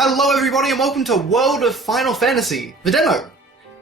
Hello everybody and welcome to World of Final Fantasy, the demo!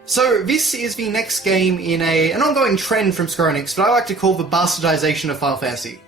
So this is the next game in an ongoing trend from Square Enix that I like to call the bastardization of Final Fantasy.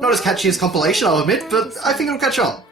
Not as catchy as compilation, I'll admit, but I think it'll catch on.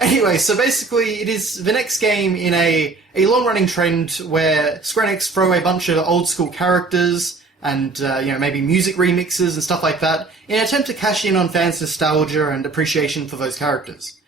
Anyway, so basically it is the next game in a long-running trend where Square Enix throw a bunch of old-school characters and maybe music remixes and stuff like that in an attempt to cash in on fans' nostalgia and appreciation for those characters.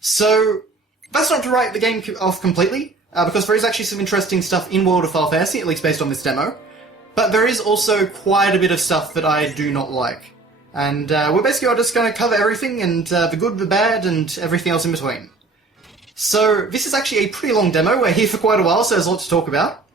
So that's not to write the game off completely, because there is actually some interesting stuff in World of Final Fantasy, at least based on this demo, but there is also quite a bit of stuff that I do not like. And we're basically just going to cover everything, and the good, the bad, and everything else in between. So this is actually a pretty long demo. We're here for quite a while, so there's a lot to talk about.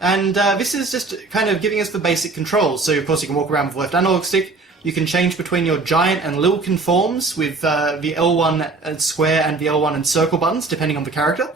And this is just kind of giving us the basic controls. So of course you can walk around with the left analog stick. You can change between your giant and Lilkin forms with the L1 and square and the L1 and circle buttons, depending on the character.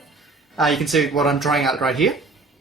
You can see what I'm trying out right here.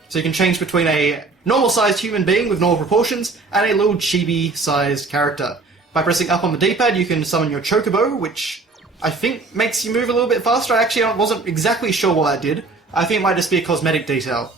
So you can change between a normal-sized human being with normal proportions and a little chibi-sized character. By pressing up on the D-pad, you can summon your Chocobo, which I think makes you move a little bit faster. I actually wasn't exactly sure what that did. I think it might just be a cosmetic detail.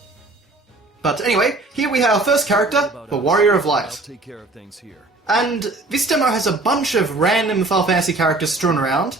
But anyway, here we have our first character, the Warrior of Light. I'll take care of things here. And this demo has a bunch of random Final Fantasy characters strewn around,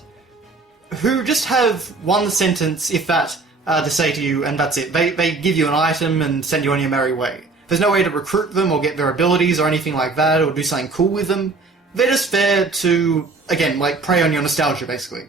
who just have one sentence, if that, to say to you, and that's it. They give you an item and send you on your merry way. There's no way to recruit them or get their abilities or anything like that, or do something cool with them. They're just there to, again, like, prey on your nostalgia, basically.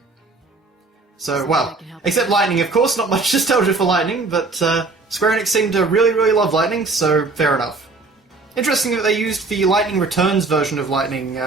So, well, except Lightning, of course, not much nostalgia for Lightning, but Square Enix seem to really, really love Lightning, so fair enough. Interesting that they used the Lightning Returns version of Lightning,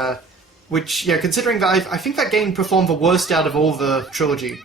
which, yeah, considering that I think that game performed the worst out of all the trilogy.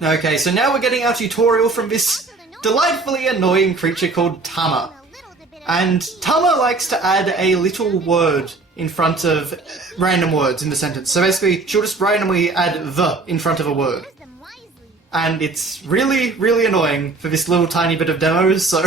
Okay, so now we're getting our tutorial from this delightfully annoying creature called Tama. And Tama likes to add a little word in front of random words in the sentence. So basically, she'll just randomly add the in front of a word. And it's really, really annoying for this little tiny bit of demos, so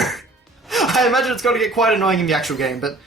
I imagine it's going to get quite annoying in the actual game, but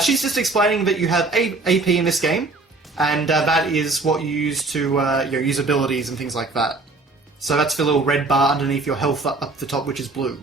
she's just explaining that you have AP in this game, and that is what you use to use abilities and things like that. So that's the little red bar underneath your health up the top, which is blue.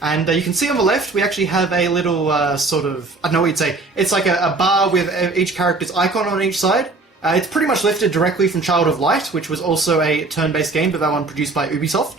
And you can see on the left, we actually have a little sort of, I don't know what you'd say, it's like a bar with each character's icon on each side. It's pretty much lifted directly from Child of Light, which was also a turn-based game, but that one produced by Ubisoft.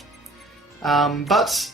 But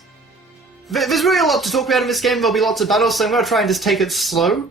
there's really a lot to talk about in this game. There'll be lots of battles, so I'm going to try and just take it slow.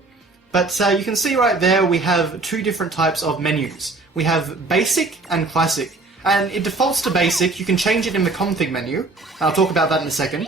But you can see right there we have two different types of menus. We have Basic and Classic. And it defaults to Basic. You can change it in the config menu. I'll talk about that in a second.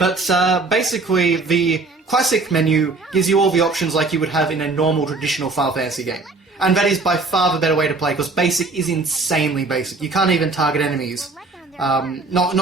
But basically, the Classic menu gives you all the options like you would have in a normal, traditional Final Fantasy game. And that is by far the better way to play, because Basic is insanely basic. You can't even target enemies. Not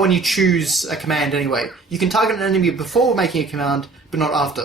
when you choose a command anyway. You can target an enemy before making a command, but not after.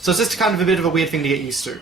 So it's just kind of a bit of a weird thing to get used to.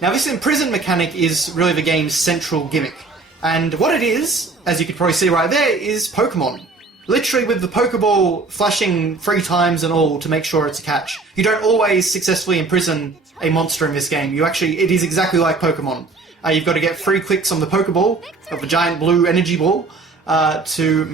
Now this imprison mechanic is really the game's central gimmick. And what it is, as you could probably see right there, is Pokemon. Literally with the Pokeball flashing 3 times and all to make sure it's a catch. You don't always successfully imprison a monster in this game. It is exactly like Pokemon. You've got to get 3 clicks on the Pokeball, of the giant blue energy ball, to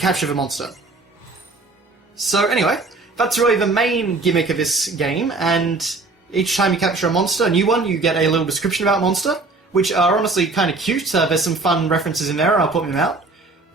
capture the monster. So anyway, that's really the main gimmick of this game, and each time you capture a monster, a new one, you get a little description about monster, which are honestly kind of cute. There's some fun references in there, and I'll put them out.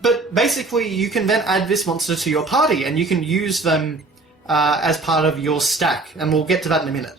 But basically, you can then add this monster to your party, and you can use them as part of your stack, and we'll get to that in a minute.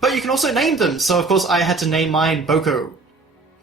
But you can also name them, so of course I had to name mine Boko.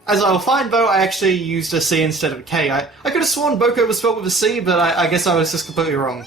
As I'll find though, I actually used a C instead of a K. I could have sworn Boko was spelled with a C, but I guess I was just completely wrong.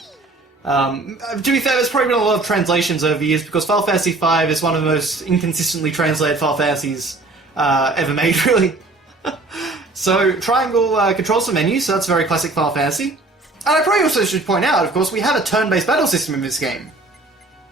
To be fair, there's probably been a lot of translations over the years, because Final Fantasy V is one of the most inconsistently translated Final Fantasies ever made, really. So, triangle controls the menu, so that's very classic Final Fantasy. And I probably also should point out, of course, we have a turn-based battle system in this game.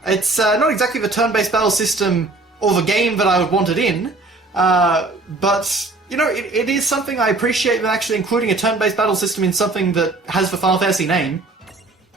It's not exactly the turn-based battle system or the game that I would want it in, but, you know, it is something I appreciate them actually including a turn-based battle system in something that has the Final Fantasy name.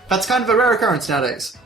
That's kind of a rare occurrence nowadays.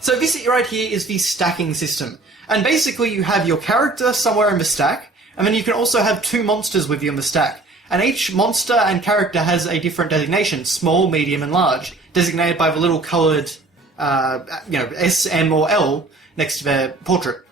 So this right here is the stacking system. And basically you have your character somewhere in the stack, And then you can also have 2 monsters with you in the stack. And each monster and character has a different designation, small, medium, and large, designated by the little coloured, S, M, or L next to their portrait.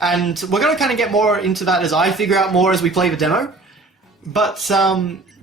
And we're going to kind of get more into that as I figure out more as we play the demo. But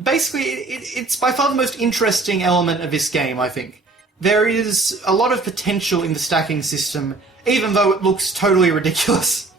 basically, it's by far the most interesting element of this game, I think. There is a lot of potential in the stacking system, even though it looks totally ridiculous.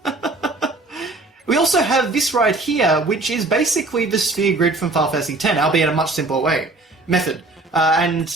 We also have this right here, which is basically the sphere grid from Final Fantasy X, albeit in a much simpler method. And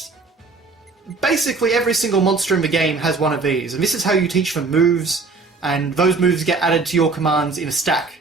basically every single monster in the game has one of these, and this is how you teach them moves, and those moves get added to your commands in a stack.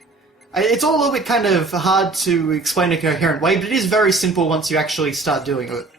It's all a little bit kind of hard to explain in a coherent way, but it is very simple once you actually start doing it.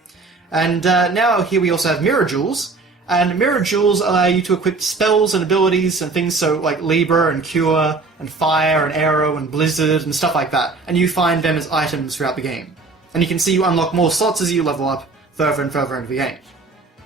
And now here we also have Mirror Jewels, and Mirror Jewels allow you to equip spells and abilities and things so like Libra and Cure and Fire and Arrow and Blizzard and stuff like that, and you find them as items throughout the game. And you can see you unlock more slots as you level up further and further into the game.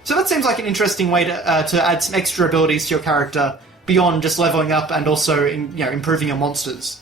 So that seems like an interesting way to add some extra abilities to your character beyond just leveling up and also improving your monsters.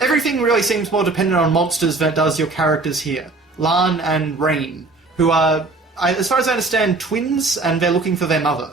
Everything really seems more dependent on monsters than it does your characters here. Lan and Rain, who are, as far as I understand, twins, and they're looking for their mother.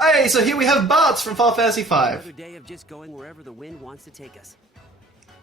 Hey, so here we have Bartz from Final Fantasy V. Another day of just going wherever the wind wants to take us.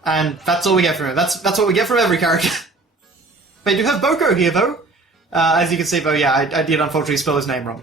And that's all we get from him. That's what we get from every character. But you do have Boko here, though. As you can see, though, yeah, I did unfortunately spell his name wrong.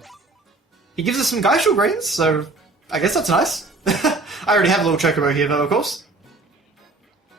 He gives us some Geishul greens, so I guess that's nice. I already have a little Chocobo here, though, of course.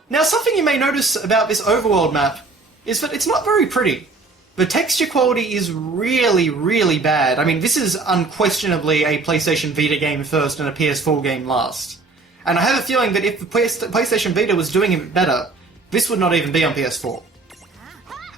Now, something you may notice about this overworld map is that it's not very pretty. The texture quality is really, really bad. I mean, this is unquestionably a PlayStation Vita game first and a PS4 game last. And I have a feeling that if the PlayStation Vita was doing it better, this would not even be on PS4.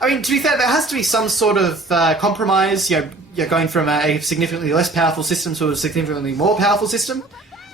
I mean, to be fair, there has to be some sort of compromise, you're going from a significantly less powerful system to a significantly more powerful system.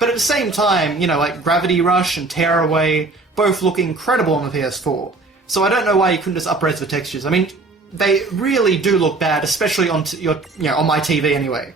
But at the same time, like Gravity Rush and Tearaway both look incredible on the PS4. So I don't know why you couldn't just up-res the textures. I mean, they really do look bad, especially on on my TV anyway.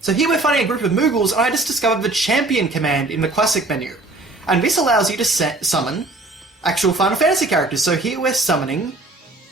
So here we're finding a group of Moogles, and I just discovered the Champion command in the Classic menu. And this allows you to summon actual Final Fantasy characters. So here we're summoning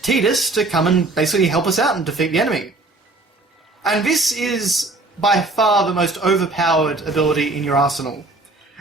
Tidus to come and basically help us out and defeat the enemy. And this is by far the most overpowered ability in your arsenal.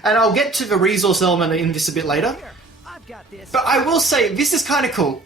And I'll get to the resource element in this a bit later. But I will say, this is kind of cool.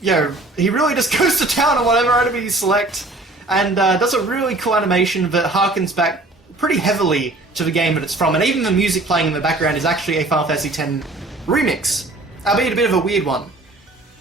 He really just goes to town on whatever enemy you select, and does a really cool animation that harkens back pretty heavily to the game that it's from. And even the music playing in the background is actually a Final Fantasy X remix, albeit a bit of a weird one.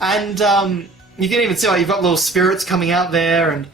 And you can even see you've got little spirits coming out there, and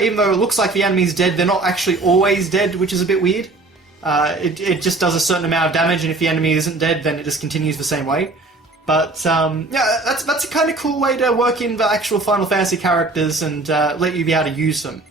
even though it looks like the enemy's dead, they're not actually always dead, which is a bit weird. It just does a certain amount of damage, and if the enemy isn't dead, then it just continues the same way. But that's a kind of cool way to work in the actual Final Fantasy characters and let you be able to use them.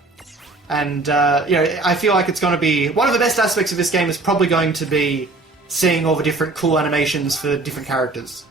And I feel like it's going to be one of the best aspects of this game is probably going to be seeing all the different cool animations for different characters.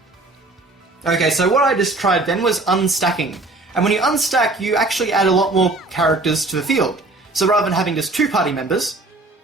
Okay, so what I just tried then was unstacking. And when you unstack, you actually add a lot more characters to the field. So rather than having just 2 party members,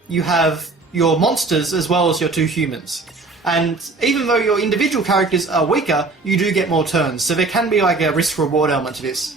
you have your monsters as well as your 2 humans. And even though your individual characters are weaker, you do get more turns, so there can be like a risk-reward element to this.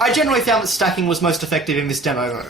I generally found that stacking was most effective in this demo though.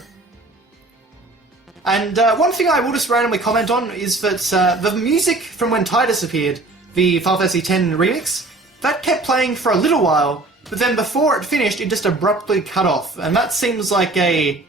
And one thing I will just randomly comment on is that the music from when Tidus appeared, the Final Fantasy X remix, that kept playing for a little while, but then before it finished, it just abruptly cut off. And that seems like a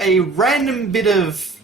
random bit of,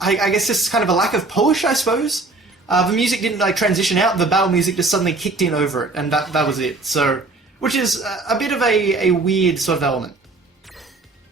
I guess just kind of a lack of polish, I suppose. The music didn't transition out, the battle music just suddenly kicked in over it, and that was it. So, which is a bit of a weird sort of element.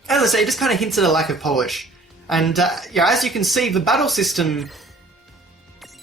As I say, it just kind of hints at a lack of polish. And as you can see, the battle system,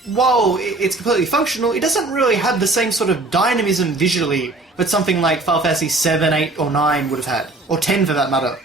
while it's completely functional, it doesn't really have the same sort of dynamism visually that something like Final Fantasy 7, 8, or 9 would have had, or 10 for that matter.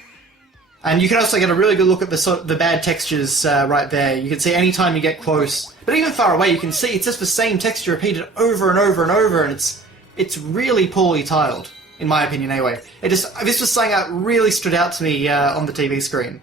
And you can also get a really good look at the bad textures right there. You can see anytime you get close, but even far away, you can see it's just the same texture repeated over and over and over, and it's really poorly tiled, in my opinion anyway. This was something that really stood out to me on the TV screen.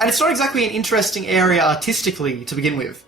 And it's not exactly an interesting area artistically to begin with.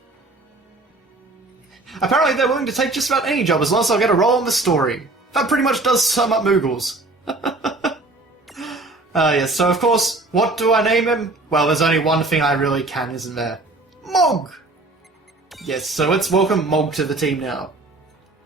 Apparently they're willing to take just about any job as long as I'll get a role in the story. That pretty much does sum up Moogles. Yes, so of course, what do I name him? Well, there's only one thing I really can, isn't there? Mog! Yes, so let's welcome Mog to the team now.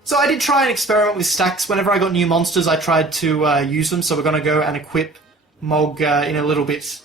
So I did try and experiment with stacks. Whenever I got new monsters, I tried to use them, so we're going to go and equip Mog in a little bit.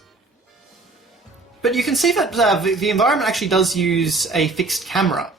But you can see that the environment actually does use a fixed camera.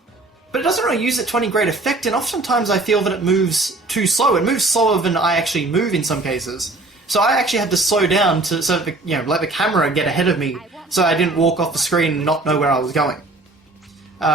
But it doesn't really use it to any great effect, and oftentimes I feel that it moves too slow. It moves slower than I actually move in some cases. So I actually had to slow down to so that let the camera get ahead of me, so I didn't walk off the screen and not know where I was going,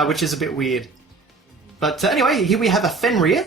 which is a bit weird. But anyway, here we have a Fenrir,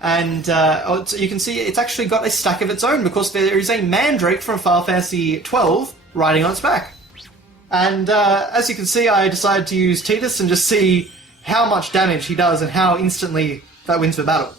and you can see it's actually got a stack of its own because there is a Mandrake from Final Fantasy XII riding on its back. And as you can see, I decided to use Tidus and just see how much damage he does and how instantly that wins the battle.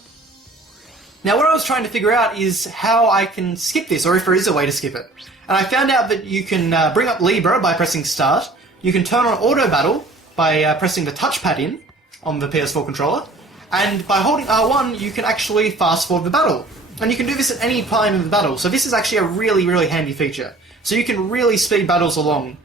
Now what I was trying to figure out is how I can skip this, or if there is a way to skip it. And I found out that you can bring up Libra by pressing start, you can turn on auto battle by pressing the touchpad in on the PS4 controller, and by holding R1 you can actually fast forward the battle. And you can do this at any time in the battle, so this is actually a really, really handy feature. So you can really speed battles along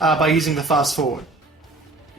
by using the fast forward.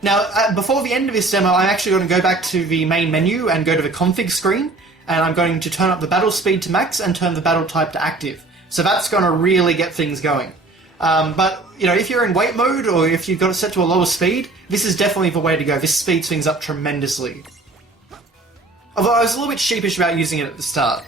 Now, before the end of this demo, I'm actually going to go back to the main menu and go to the config screen, and I'm going to turn up the battle speed to max and turn the battle type to active. So that's going to really get things going. But, if you're in wait mode, or if you've got it set to a lower speed, this is definitely the way to go. This speeds things up tremendously. Although I was a little bit sheepish about using it at the start.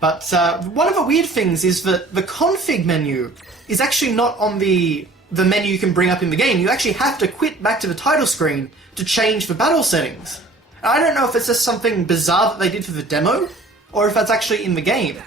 But one of the weird things is that the config menu is actually not on the menu you can bring up in the game. You actually have to quit back to the title screen to change the battle settings. And I don't know if it's just something bizarre that they did for the demo, or if that's actually in the game.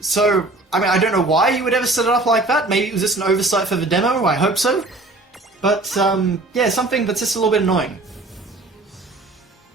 So, I don't know why you would ever set it up like that. Maybe it was just an oversight for the demo, I hope so. But, yeah, something that's just a little bit annoying.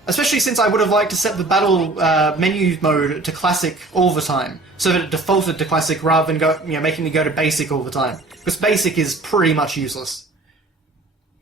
Especially since I would have liked to set the battle menu mode to classic all the time, so that it defaulted to classic rather than making me go to basic all the time. Because basic is pretty much useless.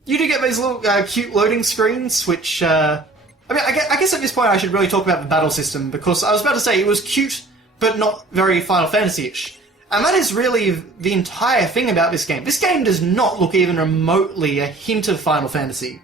You do get these little cute loading screens, which I guess at this point I should really talk about the battle system, because I was about to say it was cute, but not very Final Fantasy-ish. And that is really the entire thing about this game. This game does not look even remotely a hint of Final Fantasy.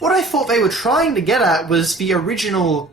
What I thought they were trying to get at was the original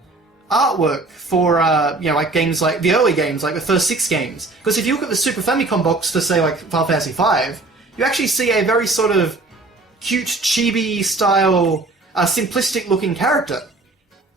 artwork for, like games like the early games, like the first 6 games. Because if you look at the Super Famicom box for, say, like Final Fantasy V, you actually see a very sort of cute, chibi-style, simplistic-looking character.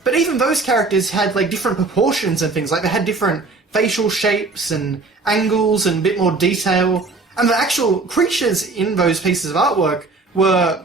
But even those characters had, like, different proportions and things. Like, they had different facial shapes and angles and a bit more detail. And the actual creatures in those pieces of artwork were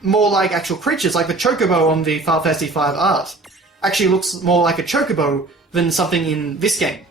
more like actual creatures, like the Chocobo on the Final Fantasy V art actually looks more like a Chocobo than something in this game.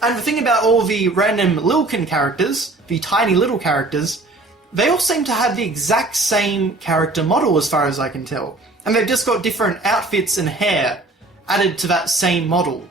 And the thing about all the random Lilkin characters, the tiny little characters, they all seem to have the exact same character model as far as I can tell. And they've just got different outfits and hair added to that same model.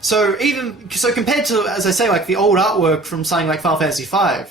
So compared to, as I say, like the old artwork from something like Final Fantasy V,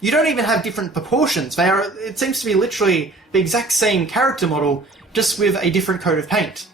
you don't even have different proportions. It seems to be literally the exact same character model, just with a different coat of paint.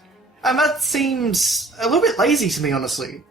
And that seems a little bit lazy to me, honestly.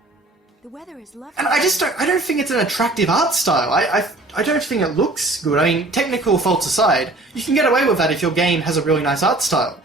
The weather is lovely. And I don't think it's an attractive art style. I don't think it looks good. I mean, technical faults aside, you can get away with that if your game has a really nice art style.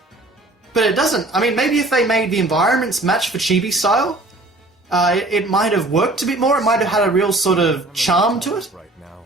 But it doesn't. I mean, maybe if they made the environments match the chibi style, it might have worked a bit more. It might have had a real sort of charm to it.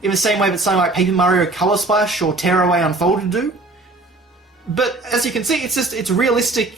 In the same way that something like Paper Mario Color Splash or Tearaway Unfolded do. But as you can see, it's realistic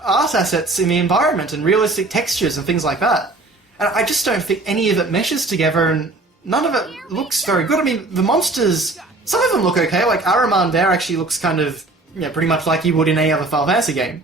art assets in the environment and realistic textures and things like that. And I just don't think any of it meshes together, and none of it looks very good. I mean, the monsters, some of them look okay. Like Ahriman there actually looks kind of, pretty much like he would in any other Final Fantasy game.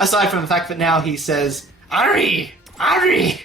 Aside from the fact that now he says, Ari! Ari!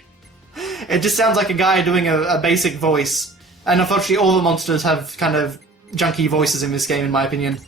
It just sounds like a guy doing a basic voice. And unfortunately all the monsters have kind of junky voices in this game, in my opinion.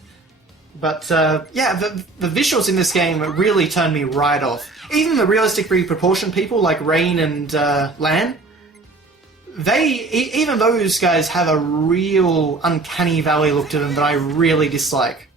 But, yeah, the visuals in this game really turned me right off. Even the realistically proportioned people like Rain and Lan, even those guys have a real uncanny valley look to them that I really dislike.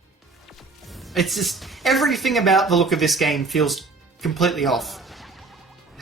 It's everything about the look of this game feels completely off.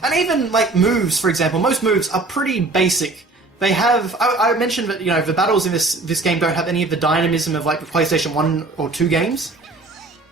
And even, like, moves, for example, most moves are pretty basic. They have... I mentioned that, you know, the battles in this game don't have any of the dynamism of, like, the PlayStation 1 or 2 games.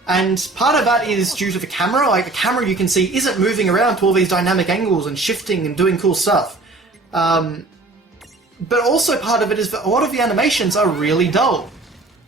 And part of that is due to the camera. Like, the camera, you can see, isn't moving around to all these dynamic angles and shifting and doing cool stuff. But also part of it is that a lot of the animations are really dull.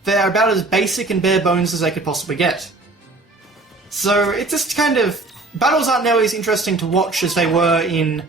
They're about as basic and bare bones as they could possibly get. So it's just kind of... Battles aren't nearly as interesting to watch as they were in,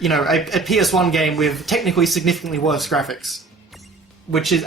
you know, a PS1 game with technically significantly worse graphics. Which is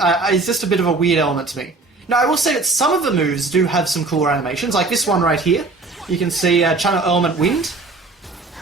just a bit of a weird element to me. Now, I will say that some of the moves do have some cooler animations, like this one right here. You can see Channel Element Wind.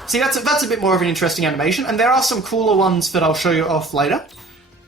See, that's a bit more of an interesting animation, and there are some cooler ones that I'll show you off later.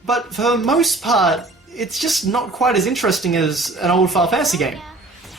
But for the most part, it's just not quite as interesting as an old Final Fantasy game.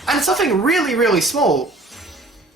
And something really, really small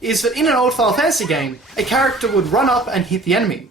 is that in an old Final Fantasy game, a character would run up and hit the enemy.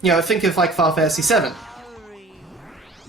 You know, think of like Final Fantasy VII.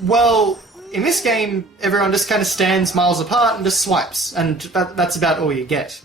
Well, in this game, everyone just kind of stands miles apart and just swipes, and that's about all you get.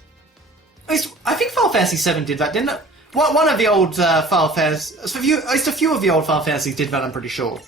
At least, I think Final Fantasy VII did that, didn't it? One of the old Final Fantasies, at least a few of the old Final Fantasies did that, I'm pretty sure.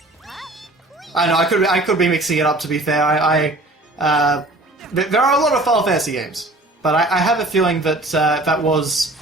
I know, I could be mixing it up, to be fair. There are a lot of Final Fantasy games, but I have a feeling that that was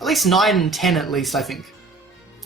at least 9 and 10 at least, I think.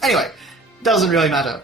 Anyway, doesn't really matter.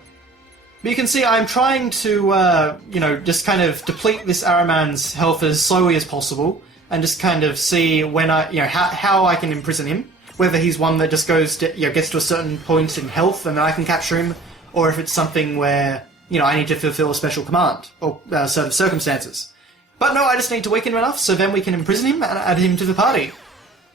But you can see I'm trying to, you know, just kind of deplete this Araman's health as slowly as possible, and just kind of see when how I can imprison him. Whether he's one that just goes to, gets to a certain point in health and then I can capture him, or if it's something where, I need to fulfill a special command, or certain circumstances. But no, I just need to weaken him enough, so then we can imprison him and add him to the party.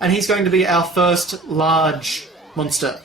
And he's going to be our first large monster.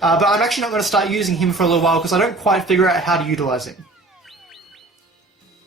But I'm actually not going to start using him for a little while, because I don't quite figure out how to utilise him.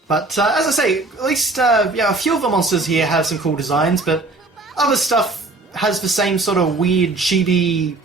But, as I say, at least, a few of the monsters here have some cool designs, but other stuff has the same sort of weird, chibi...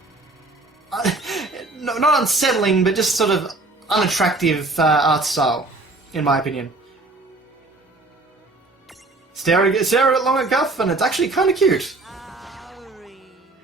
not unsettling, but just sort of unattractive art style, in my opinion. Stare at Longaguff, and it's actually kind of cute.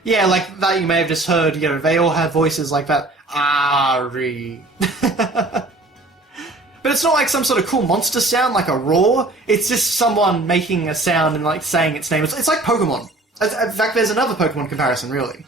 Yeah, like that you may have just heard, they all have voices like that. Ari. But it's not like some sort of cool monster sound, like a roar. It's just someone making a sound and like saying its name. It's like Pokemon. In fact, there's another Pokemon comparison, really.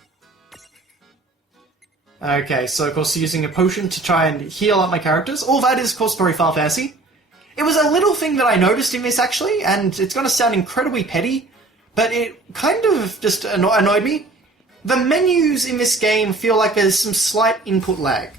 Okay, so of course using a potion to try and heal up my characters. All that is, of course, very Final Fantasy. It was a little thing that I noticed in this, actually, and it's going to sound incredibly petty, but it kind of just annoyed me. The menus in this game feel like there's some slight input lag.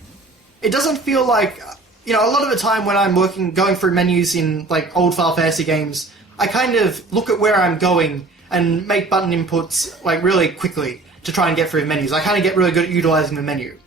It doesn't feel like... a lot of the time when I'm going through menus in, like, old Final Fantasy games, I kind of look at where I'm going and make button inputs, like, really quickly to try and get through the menus. I kind of get really good at utilising the menu.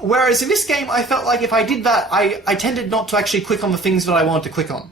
Whereas in this game, I felt like if I did that, I tended not to actually click on the things that I wanted to click on.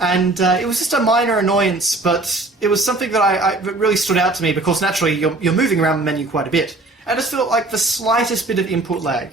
And it was just a minor annoyance, but it was something that that really stood out to me, because naturally you're moving around the menu quite a bit. I just felt like the slightest bit of input lag.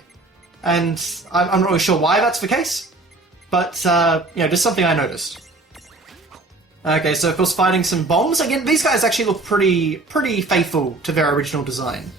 And I'm not really sure why that's the case, but, just something I noticed. Okay, so of course fighting some bombs. Again, these guys actually look pretty faithful to their original design.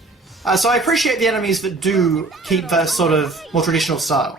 So I appreciate the enemies that do keep that sort of more traditional style.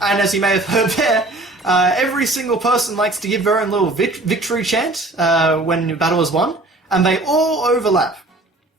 And as you may have heard there, every single person likes to give their own little victory chant when battle is won, and they all overlap.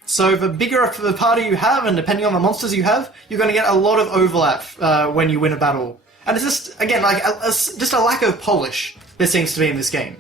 So the bigger the party you have, and depending on the monsters you have, you're going to get a lot of overlap when you win a battle. And it's just, again, like just a lack of polish there seems to be in this game.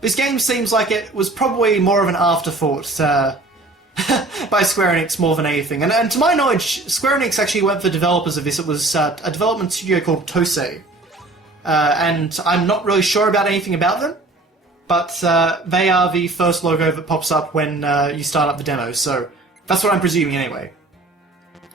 This game seems like it was probably more of an afterthought by Square Enix more than anything. And to my knowledge, Square Enix actually weren't the developers of this. It was a development studio called Tosei. And I'm not really sure about anything about them, but they are the first logo that pops up when you start up the demo, so that's what I'm presuming anyway.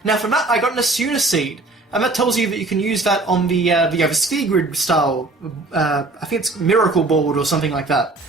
Now from that, I got an Asuna Seed, and that tells you that you can use that on the Sphere Grid style, I think it's Miracle Board or something like that,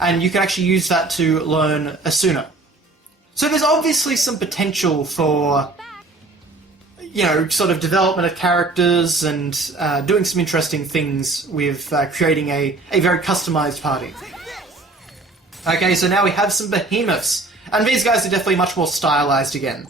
and you can actually use that to learn Asuna. So there's obviously some potential for, sort of development of characters and doing some interesting things with creating a very customized party. Okay, so now we have some behemoths, and these guys are definitely much more stylized again.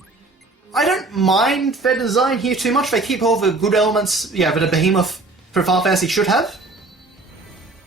I don't mind their design here too much. They keep all the good elements, that a behemoth for Final Fantasy should have.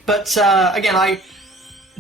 But again,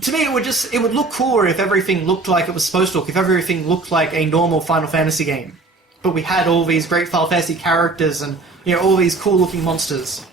to me, it would look cooler if everything looked like it was supposed to look. If everything looked like a normal Final Fantasy game, but we had all these great Final Fantasy characters and all these cool-looking monsters.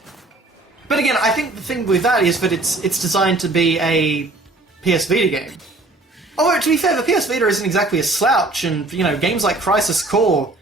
But again, I think the thing with that is that it's designed to be a PS Vita game. Although, to be fair, the PS Vita isn't exactly a slouch, and, games like Crisis Core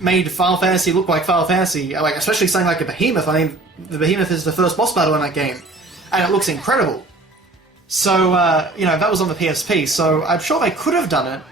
made Final Fantasy look like Final Fantasy, like, especially something like a Behemoth. I mean, the Behemoth is the first boss battle in that game, and it looks incredible. So, that was on the PSP, so I'm sure they could have done it.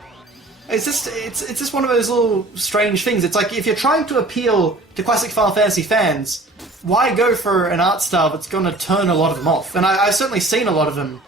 It's just one of those little strange things. It's like, if you're trying to appeal to classic Final Fantasy fans, why go for an art style that's going to turn a lot of them off? And I've certainly seen a lot of them.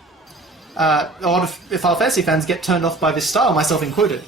A lot of Final Fantasy fans get turned off by this style, myself included.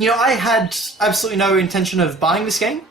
I had absolutely no intention of buying this game,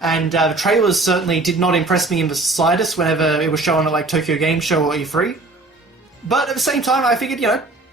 and the trailers certainly did not impress me in the slightest whenever it was shown at like Tokyo Game Show or E3. But at the same time, I figured,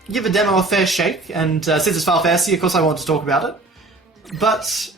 give the demo a fair shake, and since it's Final Fantasy, of course I want to talk about it. But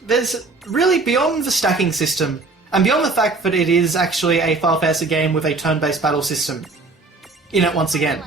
there's really, beyond the stacking system, and beyond the fact that it is actually a Final Fantasy game with a turn-based battle system in it once again,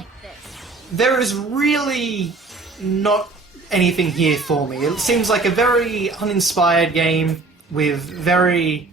there is really not anything here for me. It seems like a very uninspired game with very,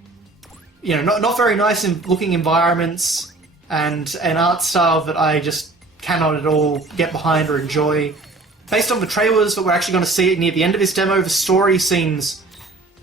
not very nice looking environments and an art style that I just cannot at all get behind or enjoy. Based on the trailers that we're actually going to see near the end of this demo, the story seems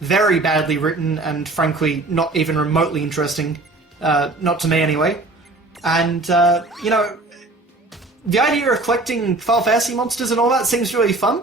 very badly written and frankly not even remotely interesting. Not to me anyway. And, the idea of collecting Final Fantasy monsters and all that seems really fun.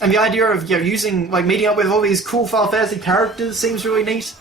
And the idea of, using, meeting up with all these cool Final Fantasy characters seems really neat.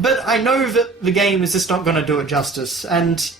But I know that the game is just not going to do it justice. And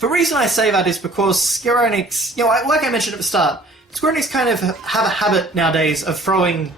the reason I say that is because Square Enix, like I mentioned at the start, Square Enix kind of have a habit nowadays of throwing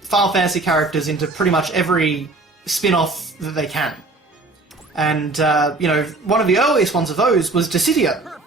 Final Fantasy characters into pretty much every spin-off that they can. And, one of the earliest ones of those was Dissidia.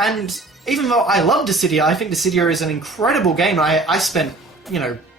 And even though I love Dissidia, I think Dissidia is an incredible game. I spent,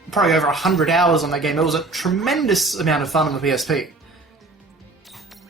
probably over 100 hours on that game. It was a tremendous amount of fun on the PSP.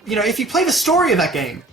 If you play the story of that game,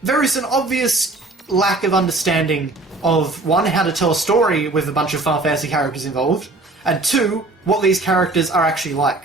there is an obvious lack of understanding of, one, how to tell a story with a bunch of Final Fantasy characters involved, and two, what these characters are actually like.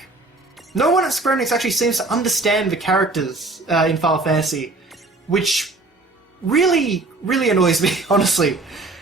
No one at Square Enix actually seems to understand the characters in Final Fantasy, which really, really annoys me, honestly.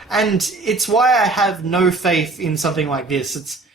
And it's why I have no faith in something like this.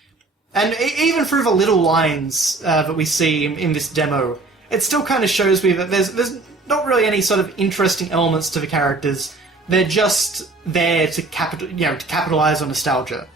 And even through the little lines that we see in this demo, it still kind of shows me that there's not really any sort of interesting elements to the characters. They're just there to capitalize on nostalgia.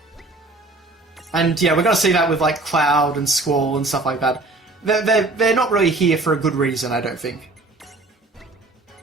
And we're going to see that with like Cloud and Squall and stuff like that. They're not really here for a good reason, I don't think.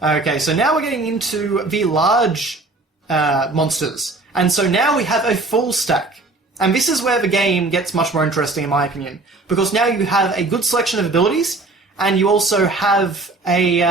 Okay, so now we're getting into the large monsters. And so now we have a full stack. And this is where the game gets much more interesting, in my opinion. Because now you have a good selection of abilities, and you also have a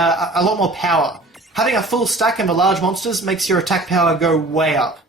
lot more power. Having a full stack of the large monsters makes your attack power go way up.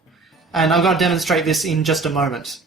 And I'm going to demonstrate this in just a moment.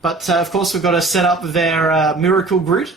But, of course, we've got to set up their Miracle Grid.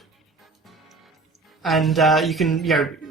And you can,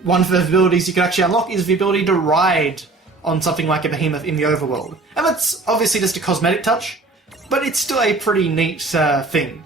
one of the abilities you can actually unlock is the ability to ride on something like a behemoth in the overworld. And that's obviously just a cosmetic touch, but it's still a pretty neat thing.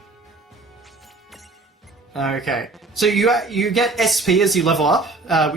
Okay, so you get SP as you level up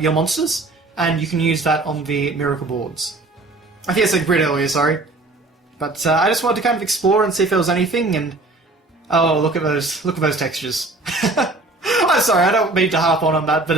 your monsters, and you can use that on the miracle boards. I think I said grid earlier, sorry. But I just wanted to kind of explore and see if there was anything, and oh, look at those textures. I'm sorry, I don't mean to harp on that, but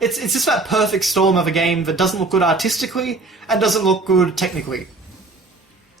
it's just that perfect storm of a game that doesn't look good artistically and doesn't look good technically.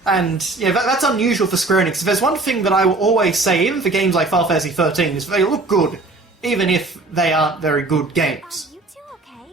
And that's unusual for Square Enix. If there's one thing that I will always say, even for games like Final Fantasy 13, is they look good, even if they aren't very good games. Are you two okay?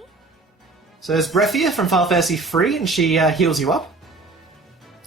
So there's Brethia from Final Fantasy 3, and she heals you up.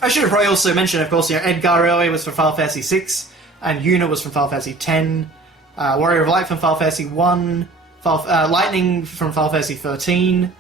I should have probably also mentioned, of course, Edgar earlier was from Final Fantasy 6, and Yuna was from Final Fantasy 10. Warrior of Light from Final Fantasy 1, Lightning from Final Fantasy 13,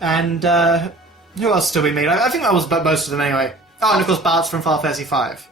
and Who else did we meet? I think that was most of them anyway. Oh, and of course Bart's from Final Fantasy V.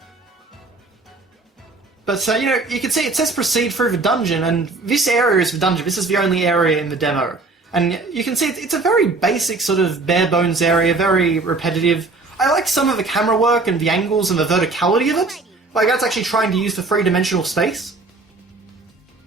But, you know, you can see it says proceed through the dungeon, and this area is the dungeon. This is the only area in the demo. And you can see it's a very basic sort of bare-bones area, very repetitive. I like some of the camera work and the angles and the verticality of it. Like, that's actually trying to use the three-dimensional space.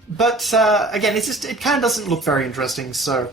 But, again, it kind of doesn't look very interesting, so...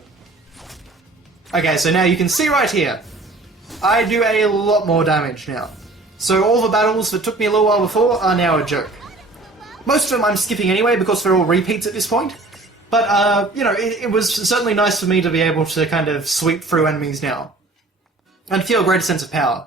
Okay, so now you can see right here, I do a lot more damage now. So all the battles that took me a little while before are now a joke. Most of them I'm skipping anyway because they're all repeats at this point. But, you know, it was certainly nice for me to be able to kind of sweep through enemies now. And feel a greater sense of power.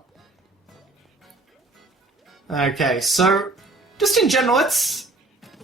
Okay, so, just in general, let's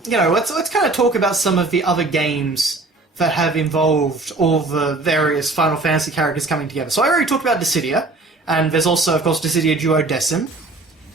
kind of talk about some of the other games that have involved all the various Final Fantasy characters coming together. So I already talked about Dissidia, and there's also, of course, Dissidia Duodecim,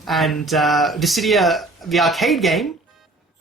and Dissidia, the arcade game.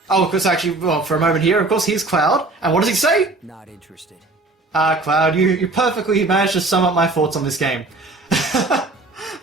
Oh, of course, actually, well, for a moment here, of course, here's Cloud, and what does he say? Not interested. Cloud, you perfectly managed to sum up my thoughts on this game.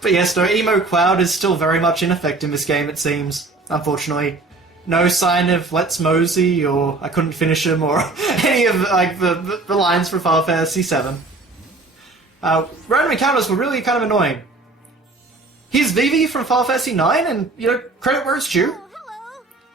But yes, no, Emo Cloud is still very much in effect in this game, it seems, unfortunately. No sign of Let's Mosey, or I couldn't finish him, or any of like the lines from Final Fantasy VII. Random encounters were really kind of annoying. Here's Vivi from Final Fantasy IX, and, you know, credit where it's due.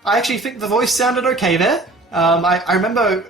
I actually think the voice sounded okay there. I remember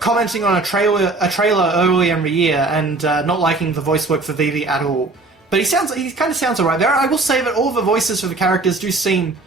commenting on a trailer earlier in the year and not liking the voice work for Vivi at all. But he kind of sounds alright there. I will say that all the voices for the characters do seem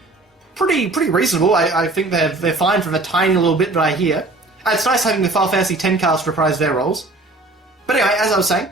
pretty reasonable. I think they're fine from a tiny little bit that I hear. And it's nice having the Final Fantasy X cast reprise their roles. But anyway, as I was saying,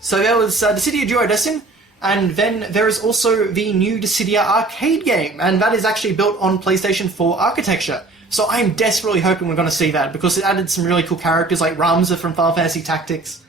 so there was Dissidia Duodecim, and then there is also the new Dissidia arcade game, and that is actually built on PlayStation 4 architecture. So I'm desperately hoping we're going to see that, because it added some really cool characters like Ramza from Final Fantasy Tactics.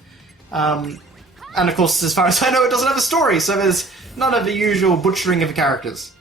And of course, as far as I know, it doesn't have a story, so there's none of the usual butchering of the characters.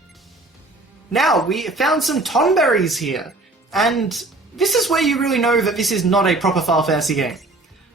Now, we found some Tonberries here, and this is where you really know that this is not a proper Final Fantasy game.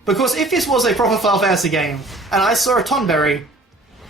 Because if this was a proper Final Fantasy game, and I saw a Tonberry,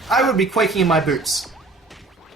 I would be quaking in my boots.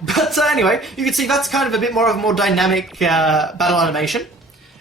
But anyway, you can see that's kind of a bit more of a more dynamic battle animation.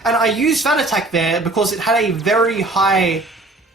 And I used that attack there because it had a very high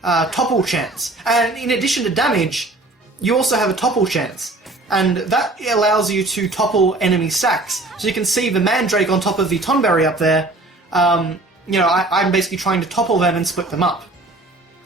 topple chance. And in addition to damage, you also have a topple chance. And that allows you to topple enemy stacks. So you can see the Mandrake on top of the Tonberry up there. You know, I'm basically trying to topple them and split them up.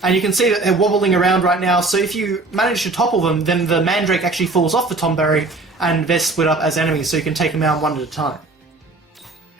And you can see that they're wobbling around right now, so if you manage to topple them, then the Mandrake actually falls off the Tonberry, and they're split up as enemies, so you can take them out one at a time.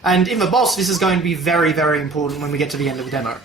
And in the boss, this is going to be very, very important when we get to the end of the demo.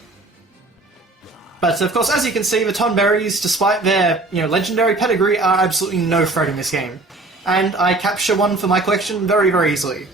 But of course, as you can see, the Tonberries, despite their, you know, legendary pedigree, are absolutely no threat in this game. And I capture one for my collection very, very easily.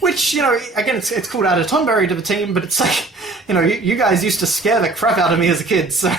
Which, you know, again, it's cool to add a Tonberry to the team, but it's like, you know, you guys used to scare the crap out of me as a kid, so...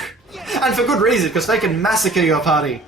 And for good reason, because they can massacre your party.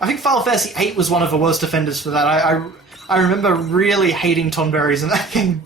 I think Final Fantasy VIII was one of the worst offenders for that. I remember really hating Tonberries in that game.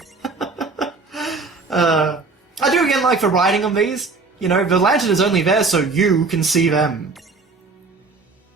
I do again like the writing on these. You know, the lantern is only there so you can see them.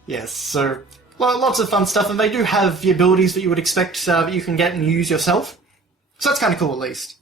Yes, so... lots of fun stuff, and they do have the abilities that you would expect that you can get and use yourself. So that's kind of cool, at least.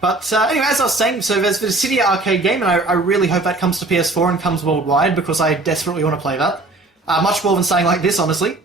But anyway, as I was saying, so there's the Dissidia arcade game, and I really hope that comes to PS4 and comes worldwide, because I desperately want to play that. Much more than saying like this, honestly.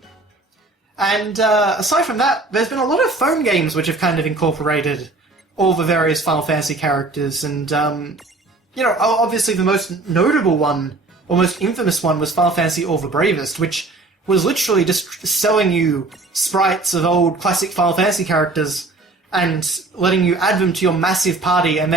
And aside from that, there's been a lot of phone games which have kind of incorporated all the various Final Fantasy characters, and, you know, obviously the most notable one, or most infamous one, was Final Fantasy All the Bravest, which was literally just selling you sprites of old classic Final Fantasy characters and letting you add them to your massive party, and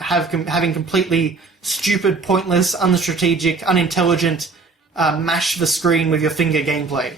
having completely stupid, pointless, unstrategic, unintelligent mash the screen with your finger gameplay.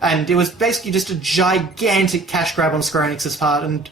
And it was basically just a gigantic cash grab on Square Enix's part, and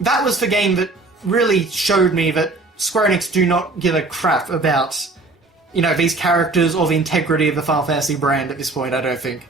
that was the game that really showed me that Square Enix do not give a crap about, you know, these characters or the integrity of the Final Fantasy brand at this point, I don't think.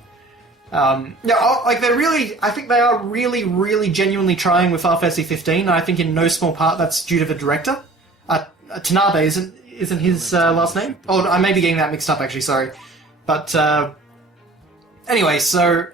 Yeah, like I think they are really, really genuinely trying with Final Fantasy 15, and I think in no small part that's due to the director. Tanabe, isn't his last name. Oh, I may be getting that mixed up, actually, sorry. But, anyway, so,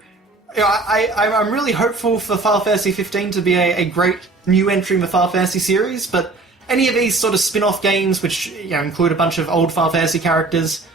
you know, I'm really hopeful for Final Fantasy 15 to be a great new entry in the Final Fantasy series, but any of these sort of spin-off games, which, you know, include a bunch of old Final Fantasy characters,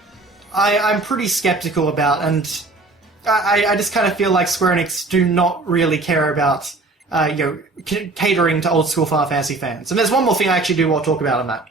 I'm pretty skeptical about, and I just kind of feel like Square Enix do not really care about, you know, catering to old-school Final Fantasy fans. And there's one more thing I actually do want to talk about on that.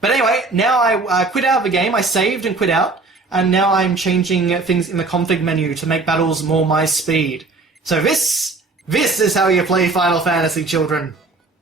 But anyway, now I quit out of the game, I saved and quit out, and now I'm changing things in the config menu to make battles more my speed. So this is how you play Final Fantasy, children.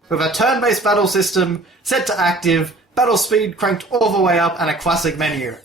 With a turn-based battle system, set to active, battle speed cranked all the way up, and a classic menu.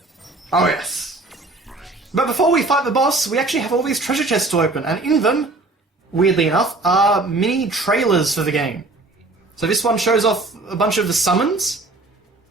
Oh yes. But before we fight the boss, we actually have all these treasure chests to open, and in them, weirdly enough, are mini trailers for the game. So this one shows off a bunch of the summons,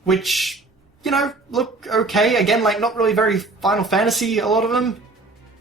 which, you know, look okay. Again, like, not really very Final Fantasy, a lot of them.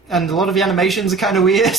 And a lot of the animations are kind of weird.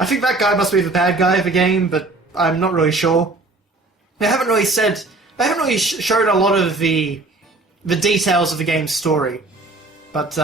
I think that guy must be the bad guy of the game, but I'm not really sure. They haven't really showed a lot of the details of the game's story. But,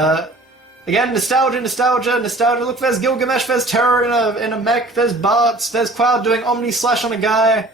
again, nostalgia. Look, there's Gilgamesh, there's Terror in a mech, there's Bartz, there's Cloud doing Omni Slash on a guy.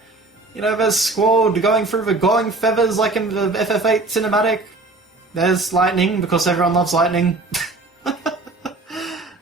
You know, there's Squall going through the glowing feathers like in the FF8 cinematic. There's Lightning, because everyone loves Lightning.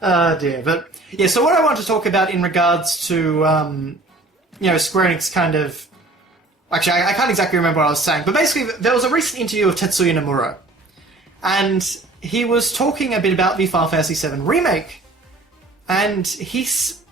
Oh dear, but yeah, so what I want to talk about in regards to, you know, Square Enix kind of... Actually, I can't exactly remember what I was saying, but basically there was a recent interview with Tetsuya Nomura, and he was talking a bit about the Final Fantasy VII Remake, and he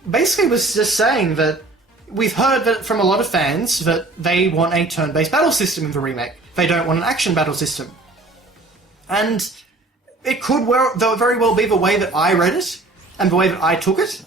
basically was just saying that we've heard that from a lot of fans that they want a turn-based battle system in the remake. They don't want an action battle system. And it could very well be the way that I read it, and the way that I took it.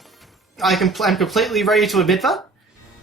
I'm completely ready to admit that.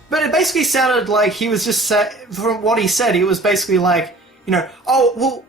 But it basically sounded like he was just from what he said, it was basically like, you know, oh, well,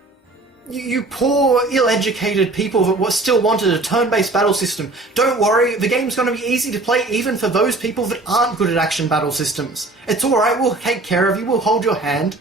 you poor, ill-educated people that still wanted a turn-based battle system. Don't worry, the game's going to be easy to play even for those people that aren't good at action battle systems. It's alright, we'll take care of you, we'll hold your hand.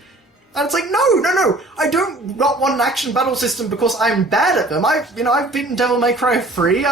And it's like, no, I don't not want an action battle system because I'm bad at them. I've beaten Devil May Cry 3,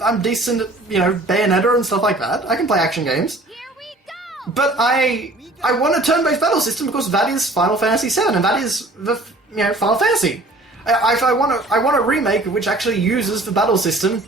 I'm decent at, you know, Bayonetta and stuff like that. I can play action games. Here we go! But I want a turn-based battle system because that is Final Fantasy VII, and that is the, you know, Final Fantasy. I want a remake which actually uses the battle system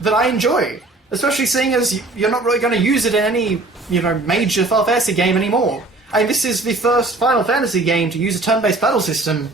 that I enjoy. Especially seeing as you're not really going to use it in any, you know, major Final Fantasy game anymore. I mean, this is the first Final Fantasy game to use a turn-based battle system.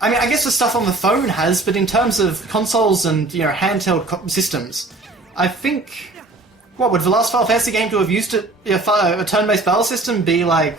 I mean, I guess the stuff on the phone has, but in terms of consoles and, you know, handheld systems, I think... What, would the last Final Fantasy game to have used a turn-based battle system be, like,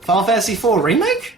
Final Fantasy IV Remake?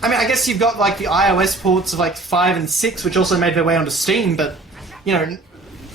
I mean, I guess you've got, like, the iOS ports of, like, 5 and 6, which also made their way onto Steam, but, you know,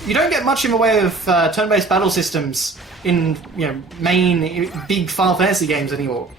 you don't get much in the way of turn-based battle systems in, you know, main big Final Fantasy games anymore.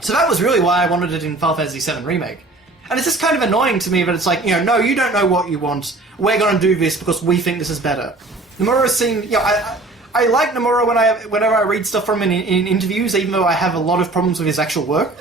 So that was really why I wanted it in Final Fantasy VII Remake. And it's just kind of annoying to me that it's like, you know, no, you don't know what you want. We're going to do this because we think this is better. Nomura seemed, you know, I like Nomura whenever I read stuff from him in interviews, even though I have a lot of problems with his actual work.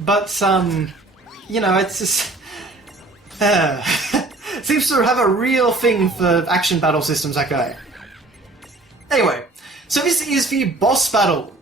But, you know, it's just... seems to have a real thing for action battle systems, that guy. Anyway, so this is the boss battle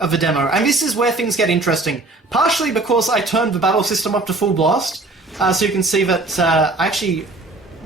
of the demo, and this is where things get interesting. Partially because I turned the battle system up to full blast, so you can see that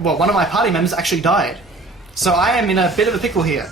one of my party members actually died. So I am in a bit of a pickle here.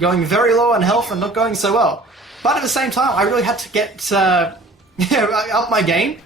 Going very low on health and not going so well. But at the same time, I really had to get up my game,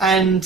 and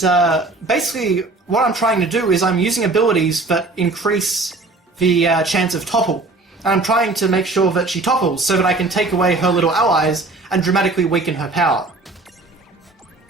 basically what I'm trying to do is I'm using abilities that increase the chance of topple. And I'm trying to make sure that she topples so that I can take away her little allies and dramatically weaken her power.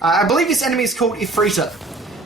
I believe this enemy is called Ifrita.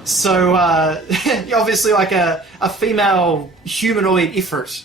So, obviously like a female humanoid Ifrit.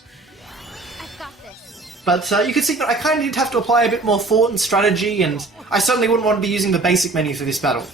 I've got this. But you can see that I kind of did have to apply a bit more thought and strategy, and I certainly wouldn't want to be using the basic menu for this battle.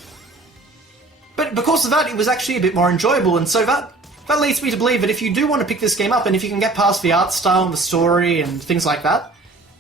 But because of that, it was actually a bit more enjoyable, and so that leads me to believe that if you do want to pick this game up, and if you can get past the art style and the story and things like that,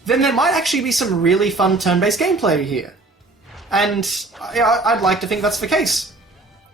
then there might actually be some really fun turn-based gameplay here. And I'd like to think that's the case.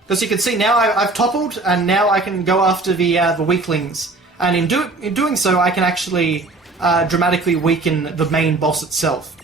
Because you can see now I've toppled, and now I can go after the weaklings. And in doing so, I can actually dramatically weaken the main boss itself.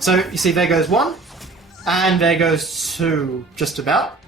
So, you see, there goes one, and there goes two, just about.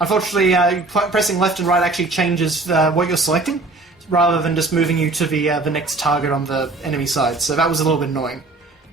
Unfortunately, pressing left and right actually changes what you're selecting, rather than just moving you to the next target on the enemy side, so that was a little bit annoying.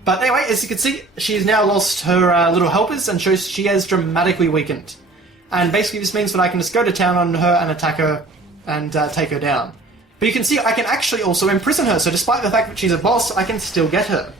But anyway, as you can see, she's now lost her little helpers, and shows she has dramatically weakened. And basically this means that I can just go to town on her and attack her, and take her down. But you can see I can actually also imprison her, so despite the fact that she's a boss, I can still get her.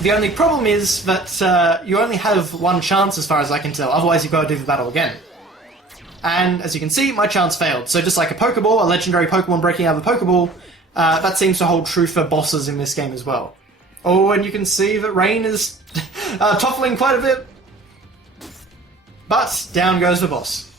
The only problem is that you only have one chance as far as I can tell, otherwise you've got to do the battle again. And as you can see, my chance failed. So just like a Pokeball, a legendary Pokemon breaking out of a Pokeball, that seems to hold true for bosses in this game as well. Oh, and you can see that Rain is toppling quite a bit. But down goes the boss.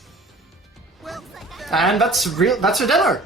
And that's a demo.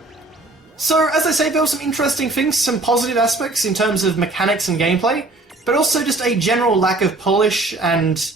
So, as I say, there were some interesting things, some positive aspects in terms of mechanics and gameplay, but also just a general lack of polish and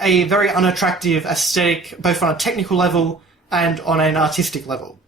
a very unattractive aesthetic, both on a technical level and on an artistic level.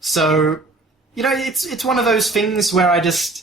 So, you know, it's one of those things where I just...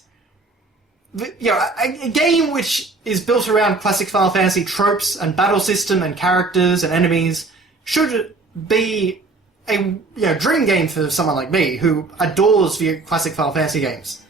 You know, a game which is built around classic Final Fantasy tropes and battle system and characters and enemies should be a dream game for someone like me who adores the classic Final Fantasy games.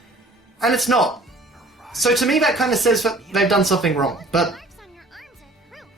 And it's not. So to me that kind of says that they've done something wrong. But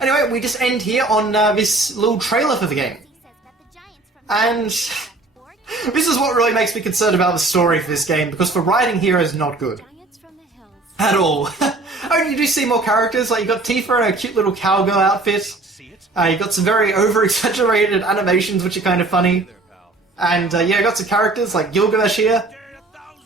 anyway, we just end here on this little trailer for the game. And this is what really makes me concerned about the story for this game, because the writing here is not good. At all. Oh, you do see more characters, like you got Tifa in a cute little cowgirl outfit. You got some very over-exaggerated animations, which are kind of funny. And yeah, you got some characters like Gilgamesh here.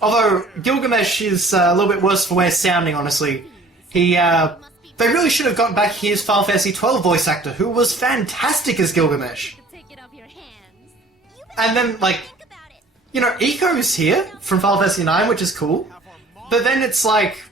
Although, Gilgamesh is a little bit worse for wear sounding, honestly. They really should have gotten back his Final Fantasy XII voice actor, who was fantastic as Gilgamesh. And then, like, you know, Eiko's here from Final Fantasy IX, which is cool. But then it's like,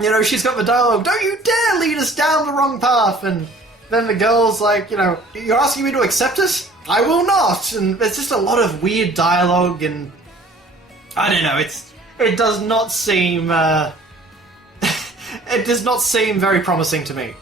you know, she's got the dialogue, "Don't you dare lead us down the wrong path!" And then the girl's like, you know, "You're asking me to accept it? I will not!" And there's just a lot of weird dialogue, and I don't know, it does not seem, it does not seem very promising to me.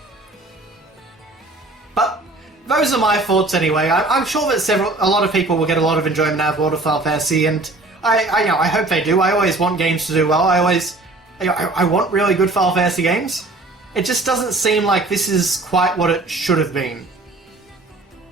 But those are my thoughts anyway. I'm sure that a lot of people will get a lot of enjoyment out of World of Final Fantasy, and I hope they do. I always want games to do well. I want really good Final Fantasy games. It just doesn't seem like this is quite what it should have been.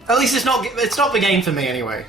At least it's not the game for me anyway.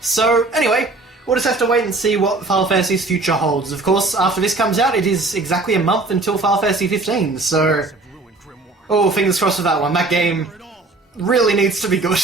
So anyway, we'll just have to wait and see what Final Fantasy's future holds. Of course, after this comes out, it is exactly a month until Final Fantasy 15, so... Oh, fingers crossed for that one. That game really needs to be good.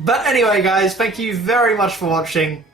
But anyway, guys, thank you very much for watching,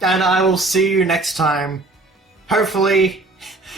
and I will see you next time. Hopefully,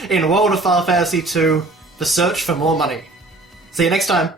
in World of Final Fantasy 2, the search for more money. See you next time.